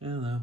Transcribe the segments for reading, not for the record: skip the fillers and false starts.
Hello,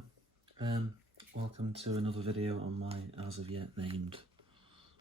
welcome to another video on my as of yet named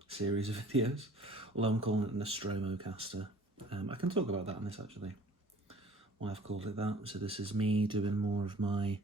series of videos, although I'm calling it Nostromocaster. I can talk about that in this actually, why I've called it that. So this is me doing more of my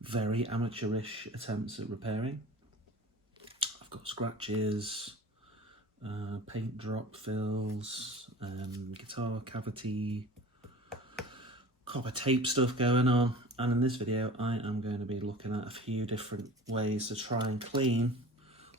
very amateurish attempts at repairing. I've got scratches, paint drop fills, guitar cavity, copper tape stuff going on, and in this video I am going to be looking at a few different ways to try and clean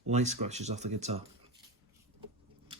light scratches off the guitar.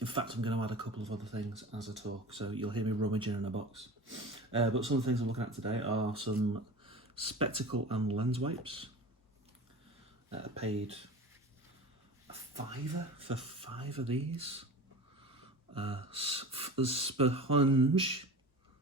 In fact, I'm going to add a couple of other things as I talk, so you'll hear me rummaging in a box. But some of the things I'm looking at today are some spectacle and lens wipes. I paid a £5 for 5 of these.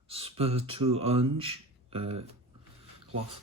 Sponge cloth.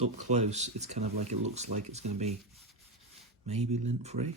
Up close, it's kind of like, it looks like it's going to be maybe lint free.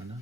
I know.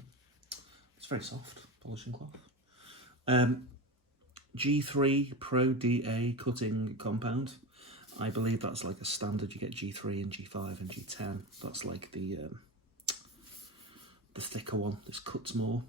It's very soft, polishing cloth. G3 Pro DA cutting compound. I believe that's like a standard. You get G3 and G5 and G10. That's like the thicker one. This cuts more.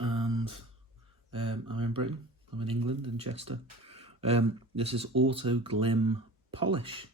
And I'm in Britain. I'm in England, in Chester. This is Auto Glim Polish,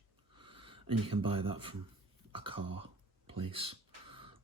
and you can buy that from a car place,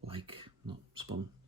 like, not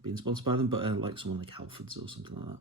being sponsored by them, but like someone like Halfords or something like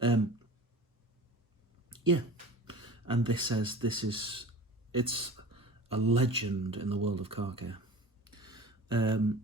that. Yeah, and this says it's a legend in the world of car care. And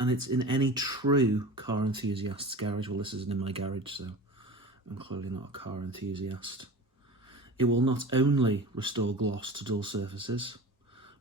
it's in any true car enthusiast's garage. Well, this isn't in my garage, so I'm clearly not a car enthusiast. It will not only restore gloss to dull surfaces,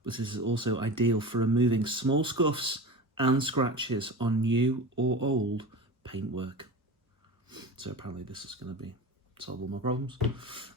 but it is also ideal for removing small scuffs and scratches on new or old paintwork. So apparently this is going to be solve all my problems.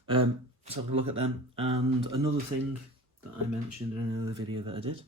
So have a look at them. And another thing that I mentioned in another video that I did,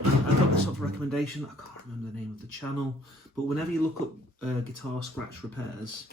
I got this off recommendation. I can't remember the name of the channel, but whenever you look up guitar scratch repairs,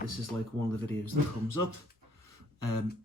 this is like one of the videos that comes up. And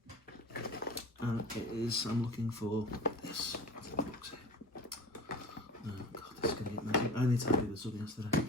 it is, I'm looking for this. Oh god, this is going to get messy. I need to do this up yesterday.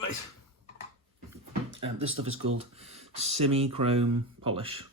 Right. This stuff is called semi-chrome polish.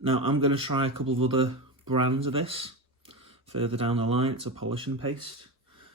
Now I'm going to try a couple of other brands of this further down the line. It's a polishing paste.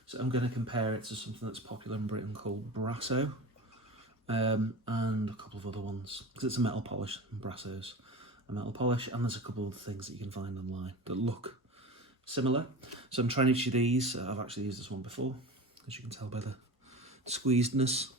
So I'm going to compare it to something that's popular in Britain called Brasso. And a couple of other ones, because it's a metal polish, and Brasso's a metal polish, and there's a couple of things that you can find online that look similar. So I'm trying each of these. I've actually used this one before, as you can tell by the squeezedness.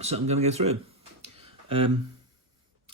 So I'm going to go through them.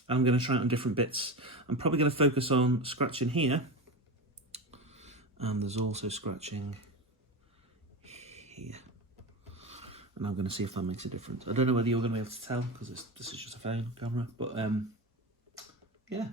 I'm going to try it on different bits. I'm probably going to focus on scratching here, and there's also scratching here. And I'm going to see if that makes a difference. I don't know whether you're going to be able to tell, because this is just a phone camera, but yeah.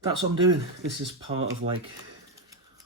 That's what I'm doing. This is part of like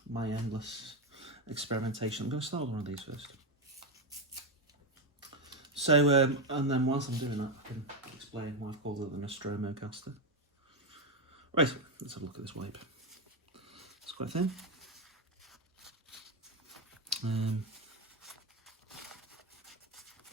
my endless experimentation. I'm going to start with one of these first. So, and then whilst I'm doing that, I can explain why I've called it the Nostromocaster. Right, let's have a look at this wipe. It's quite thin.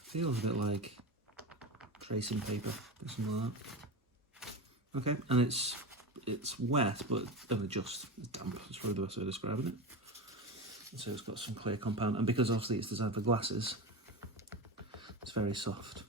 Feels a bit like tracing paper or something like that. Okay, and it's wet, but only just damp. That's probably the best way of describing it. And so it's got some clear compound, and because obviously it's designed for glasses, it's very soft.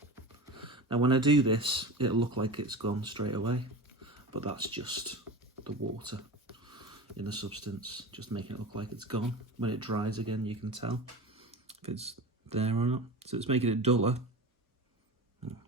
Now when I do this, it'll look like it's gone straight away, but that's just the water in the substance, just making it look like it's gone. When it dries again, you can tell if it's there or not. So it's making it duller.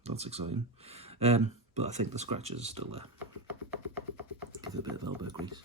That's exciting. But I think the scratches are still there. Give it a little bit of grease.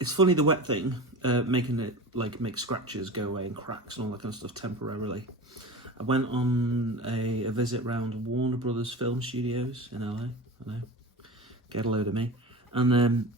It's funny, the wet thing, making it like make scratches go away and cracks and all that kind of stuff temporarily. I went on a visit round Warner Brothers Film Studios in LA. I know, get a load of me. And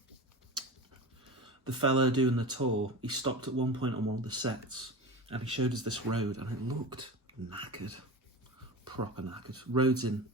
the fella doing the tour, he stopped at one point on one of the sets, and he showed us this road, and it looked knackered, proper knackered. Roads in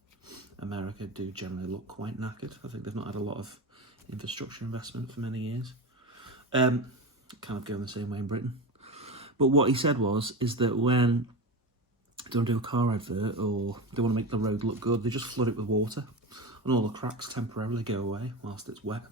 America do generally look quite knackered. I think they've not had a lot of infrastructure investment for many years. Kind of going the same way in Britain. But what he said is that when they want to do a car advert or they want to make the road look good, they just flood it with water and all the cracks temporarily go away whilst it's wet.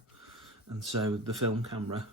And so the film camera,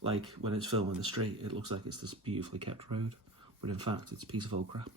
like when it's filming the street, it looks like it's this beautifully kept road, but in fact it's a piece of old crap.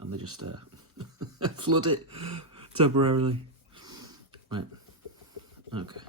And they just flood it temporarily. Right, okay.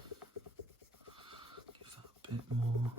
Give that a bit more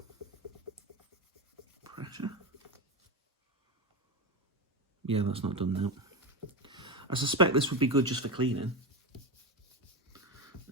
pressure. Yeah, that's not done now. I suspect this would be good just for cleaning,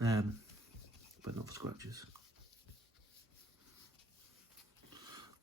but not for scratches.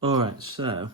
Alright, so,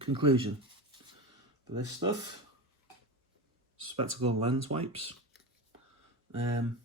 conclusion for this stuff: spectacle and lens wipes. Not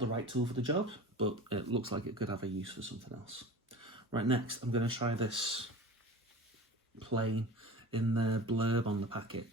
the right tool for the job, but it looks like it could have a use for something else. Right, next I'm going to try this plain. In the blurb on the packet,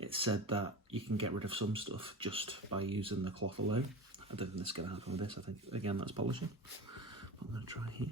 it said that you can get rid of some stuff just by using the cloth alone. I don't think this is going to happen with this. I think, again, that's polishing. I'm going to try here.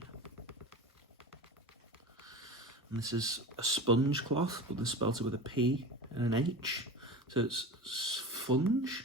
And this is a sponge cloth, but they spelled it with a P and an H. So it's sponge,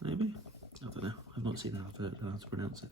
maybe? I don't know. I've not seen that advert. I don't know how to pronounce it.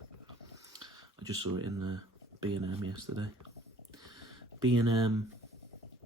I just saw it in B&M yesterday. B&M,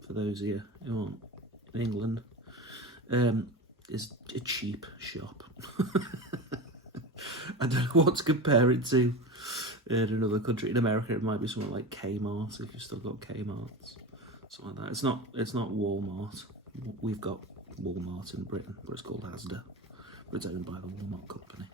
for those of you who aren't in England, is a cheap shop. I don't know what to compare it to in another country. In America, it might be something like Kmart, if you've still got Kmarts, something like that. It's not Walmart. We've got Walmart in Britain, but it's called Asda, but it's owned by the Walmart company.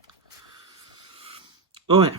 All right.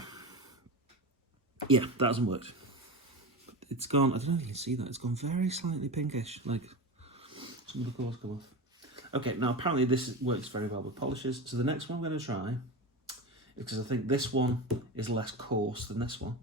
Yeah, that hasn't worked. It's gone, I don't know if you can see that, it's gone very slightly pinkish, like some of the colours come off. Okay, now apparently this works very well with polishes, so the next one I'm going to try, because I think this one is less coarse than this one,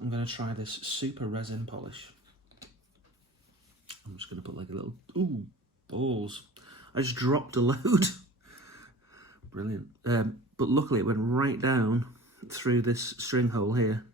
I'm going to try this super resin polish. I'm just going to put like a little, ooh, balls. I just dropped a load. Brilliant. But luckily it went right down through this string hole here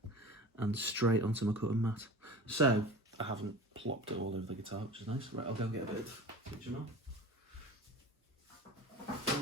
and straight onto my cutting mat. So, I haven't plopped it all over the guitar, which is nice. Right, I'll go and get a bit of bitumen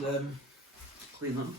and clean that up.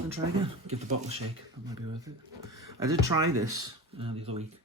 And try again. Give the bottle a shake. That might be worth it. I did try this the other week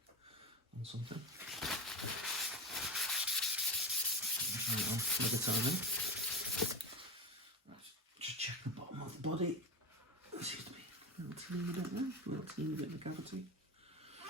on something. Try it on another time then. Just check the bottom of the body. There seems to be a little teeny bit there. A little teeny bit in the cavity.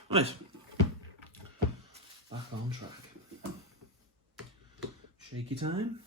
Right. Back on track. Shaky time.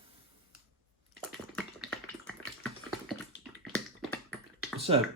So,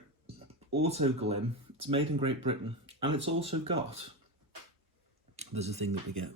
Auto Glim, it's made in Great Britain, and it's also got, there's a thing that we get.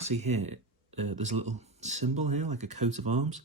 See here, there's a little symbol here, like a coat of arms.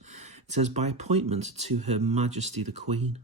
It says, by appointment to Her Majesty the Queen,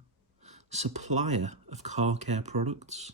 supplier of car care products.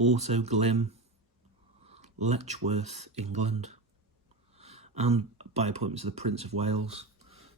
Auto Glim, Letchworth, England. And by appointment to the Prince of Wales.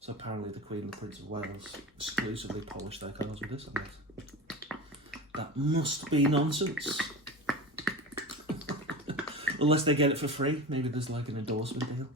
So apparently the Queen and the Prince of Wales exclusively polish their cars with this. That must be nonsense. Unless they get it for free. Maybe there's like an endorsement deal.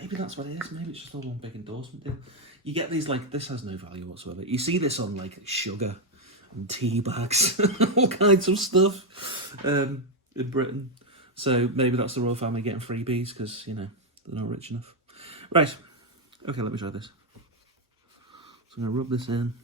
Maybe that's what it is. Maybe it's just all one big endorsement deal. You get these, like, this has no value whatsoever. You see this on like sugar and tea bags, all kinds of stuff in Britain. So maybe that's the royal family getting freebies because, you know, they're not rich enough. Right. Okay, let me try this. So I'm going to rub this in.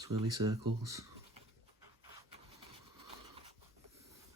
Swirly circles.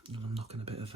And I'm knocking a bit of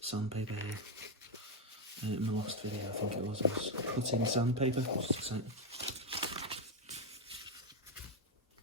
sandpaper here. In my last video, I think it was cutting sandpaper. Just exciting.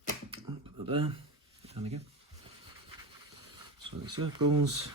Put that there. And again. Swirly circles.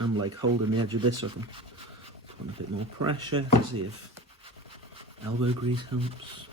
I'm like holding the edge of this so I can put a bit more pressure to see if elbow grease helps.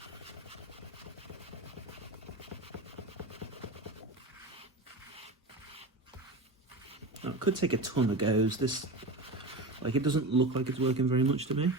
Now, it could take a ton of goes. This Like, it doesn't look like it's working very much to me.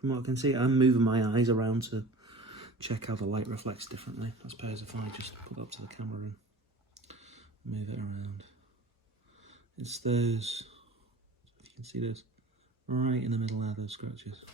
From what I can see, I'm moving my eyes around to check how the light reflects differently. I suppose if I just put up to the camera and move it around. It's those, if you can see those, right in the middle there, those scratches.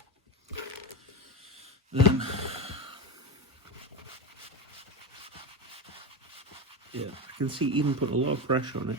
Yeah, I can see even put a lot of pressure on it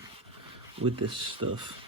with this stuff.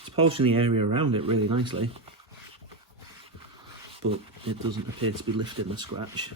It's polishing the area around it really nicely, but it doesn't appear to be lifting the scratch.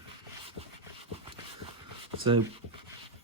So,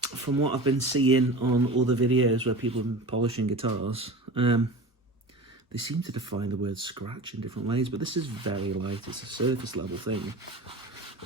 from what I've been seeing on other videos where people have been polishing guitars, they seem to define the word scratch in different ways, but this is very light. It's a surface level thing.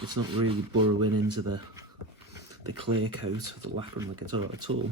It's not really burrowing into the clear coat of the lacquer on the guitar at all.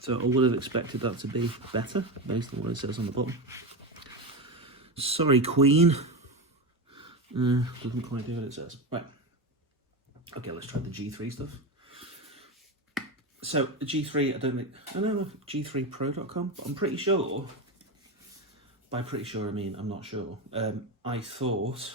So I would have expected that to be better based on what it says on the bottom. Sorry, Queen. Doesn't quite do what it says. Right. Okay, let's try the G3 stuff. So the G3, I know G3Pro.com, but I'm pretty sure. By pretty sure, I mean I'm not sure. I thought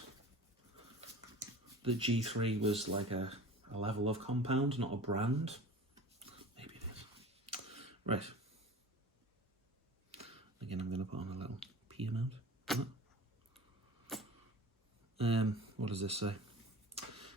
that G3 was like a level of compound, not a brand. Maybe it is. Right. Again, I'm going to put on a little P amount. What does this say?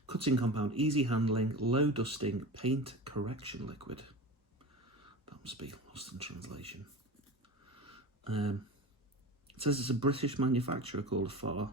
Cutting compound, easy handling, low dusting, paint correction liquid. That must be lost in translation. It says it's a British manufacturer called Far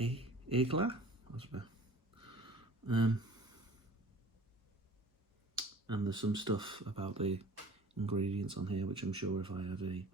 Igla. And there's some stuff about the ingredients on here, which I'm sure if I had a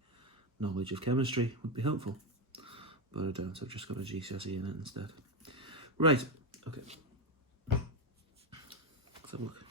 knowledge of chemistry would be helpful. But I don't, so I've just got a GCSE in it instead. Right, okay. Let's have a look.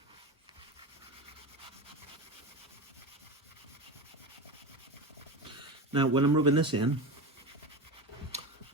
Now, when I'm rubbing this in,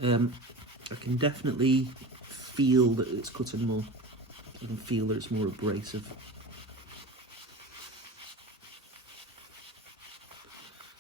I can definitely feel that it's cutting more. I can feel that it's more abrasive.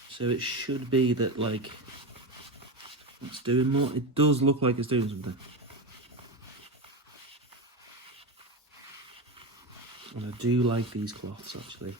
So it should be that, like, it's doing more. It does look like it's doing something. And I do like these cloths, actually,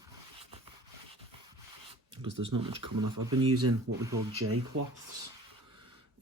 because there's not much coming off. I've been using what we call J cloths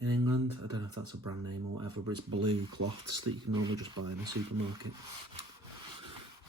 in England. I don't know if that's a brand name or whatever, but it's blue cloths that you can normally just buy in a supermarket.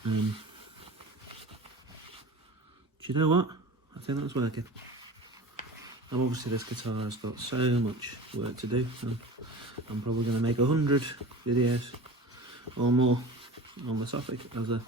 Do you know what? I think that's working. Now, obviously this guitar has got so much work to do, and I'm probably going to make 100 videos or more on the topic as I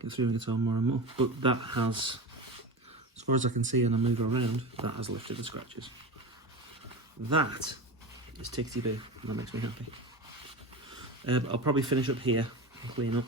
get through the guitar more and more. But that has, as far as I can see and I move around, that has lifted the scratches. That is tickety-boo, and that makes me happy. I'll probably finish up here and clean up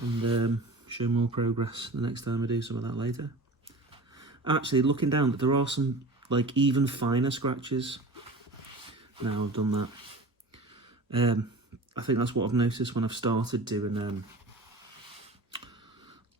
and show more progress the next time I do some of that later. Actually, looking down, there are some like even finer scratches. Now I've done that. I think that's what I've noticed when I've started doing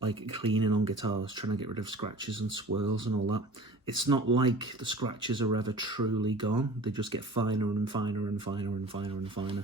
like cleaning on guitars, trying to get rid of scratches and swirls and all that. It's not like the scratches are ever truly gone. They just get finer and finer and finer and finer and finer.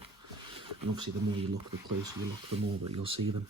And obviously the more you look, the closer you look, the more that you'll see them.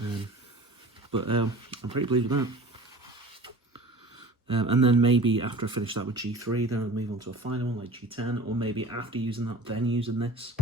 I'm pretty pleased with that. And then maybe after I finish that with G3, then I'll move on to a final one like G10, or maybe after using that, then using this.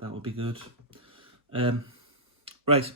That would be good. Right.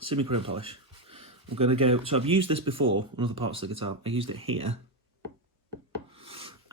Semi-chrome polish. I'm going to go, so I've used this before on other parts of the guitar. I used it here.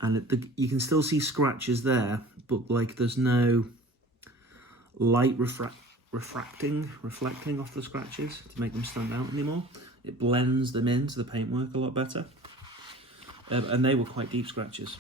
And you can still see scratches there, but like there's no light reflecting off the scratches to make them stand out anymore. It blends them into the paintwork a lot better. And they were quite deep scratches.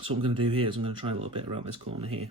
So what I'm going to do here is I'm going to try a little bit around this corner here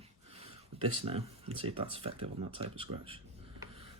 with this now and see if that's effective on that type of scratch.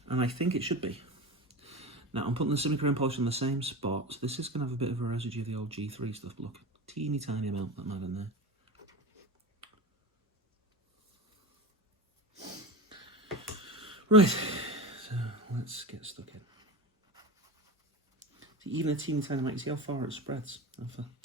And I think it should be. Now I'm putting the semi-chrome polish in the same spot, so this is going to have a bit of a residue of the old G3 stuff, but look, teeny tiny amount that might in there. Right, so let's get stuck in. Even a teeny tiny amount, you see how far it spreads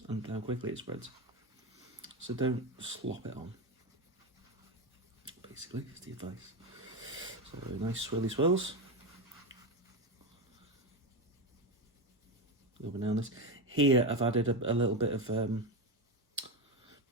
and how quickly it spreads. So don't slop it on. Basically, is the advice. So nice swirly swirls. Over now on this. Here I've added a little bit of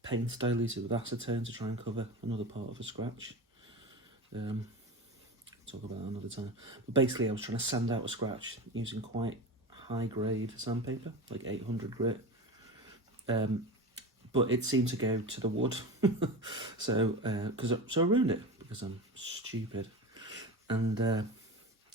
paint diluted with acetone to try and cover another part of a scratch. Talk about that another time. But basically I was trying to sand out a scratch using quite high grade sandpaper, like 800 grit. But it seemed to go to the wood. So I ruined it because I'm stupid. And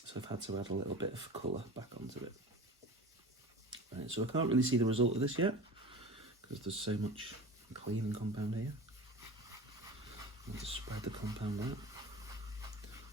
so I've had to add a little bit of colour back onto it. Right, so I can't really see the result of this yet because there's so much cleaning compound here. I'll just spread the compound out,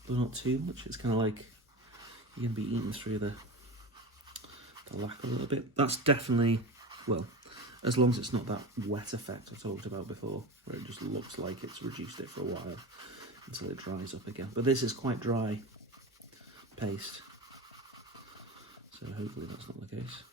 but not too much. It's kind of like you're going to be eating through the lacquer a little bit. That's definitely, well, as long as it's not that wet effect I talked about before, where it just looks like it's reduced it for a while until it dries up again. But this is quite dry paste, so hopefully that's not the case.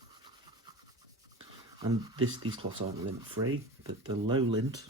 And these cloths aren't lint free. The low lint,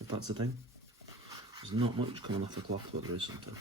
if that's the thing. There's not much coming off the cloth, but there is something.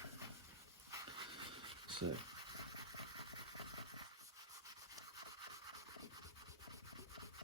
So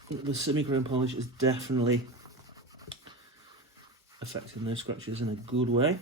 the semi-grain polish is definitely affecting those scratches in a good way,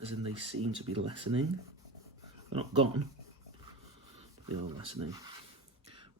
as in they seem to be lessening. They're not gone, but they are lessening.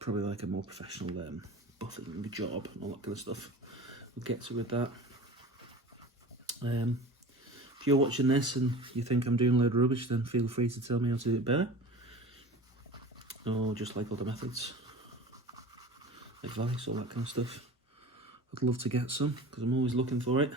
Probably like a more professional buffing job and all that kind of stuff. We'll get to with that. If you're watching this and you think I'm doing a load of rubbish, then feel free to tell me how to do it better, or just like other methods, advice, all that kind of stuff. I'd love to get some because I'm always looking for it.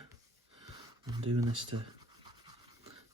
I'm doing this to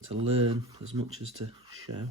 learn as much as to show.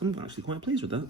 I'm actually quite pleased with that.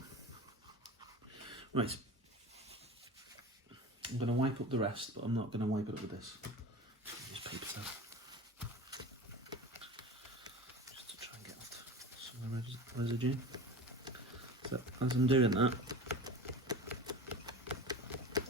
Right, I'm going to wipe up the rest, but I'm not going to wipe it up with this. Use paper towel. Just to try and get off some of the residue. So as I'm doing that,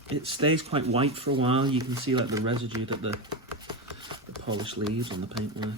it stays quite white for a while. You can see like the residue that the polish leaves on the paintwork.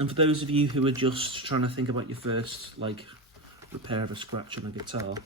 And for those of you who are just trying to think about your first like repair of a scratch on a guitar,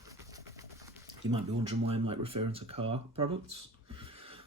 you might be wondering why I'm like referring to car products.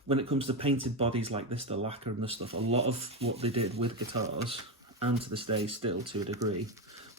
When it comes to painted bodies like this, the lacquer and the stuff, a lot of what they did with guitars, and to this day still to a degree,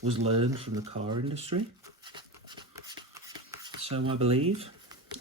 was learned from the car industry. So I believe,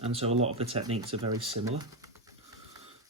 and so a lot of the techniques are very similar.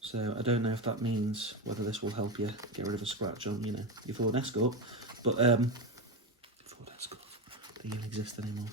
So I don't know if that means whether this will help you get rid of a scratch on, you know, your Ford Escort, but Ford Escort, they don't exist anymore.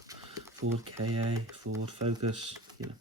Ford KA, Ford Focus, you know,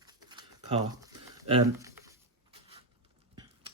car.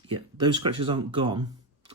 Yeah, those scratches aren't gone,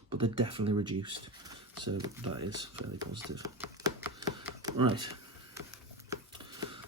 but they're definitely reduced. So that is fairly positive. Right.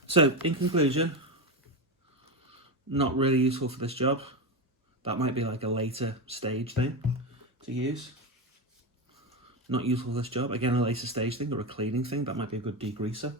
So in conclusion, not really useful for this job. That might be like a later stage thing to use. Not useful for this job. Again, a later stage thing or a cleaning thing. That might be a good degreaser.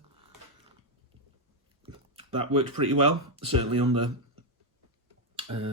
That worked pretty well, certainly on the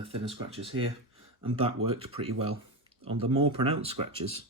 thinner scratches here. And that worked pretty well on the more pronounced scratches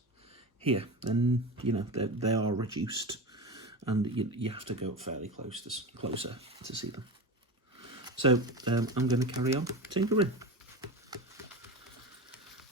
here. Then, you know, they are reduced. And you have to go up fairly closer to see them. So I'm going to carry on tinkering.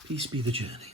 Peace be the journey.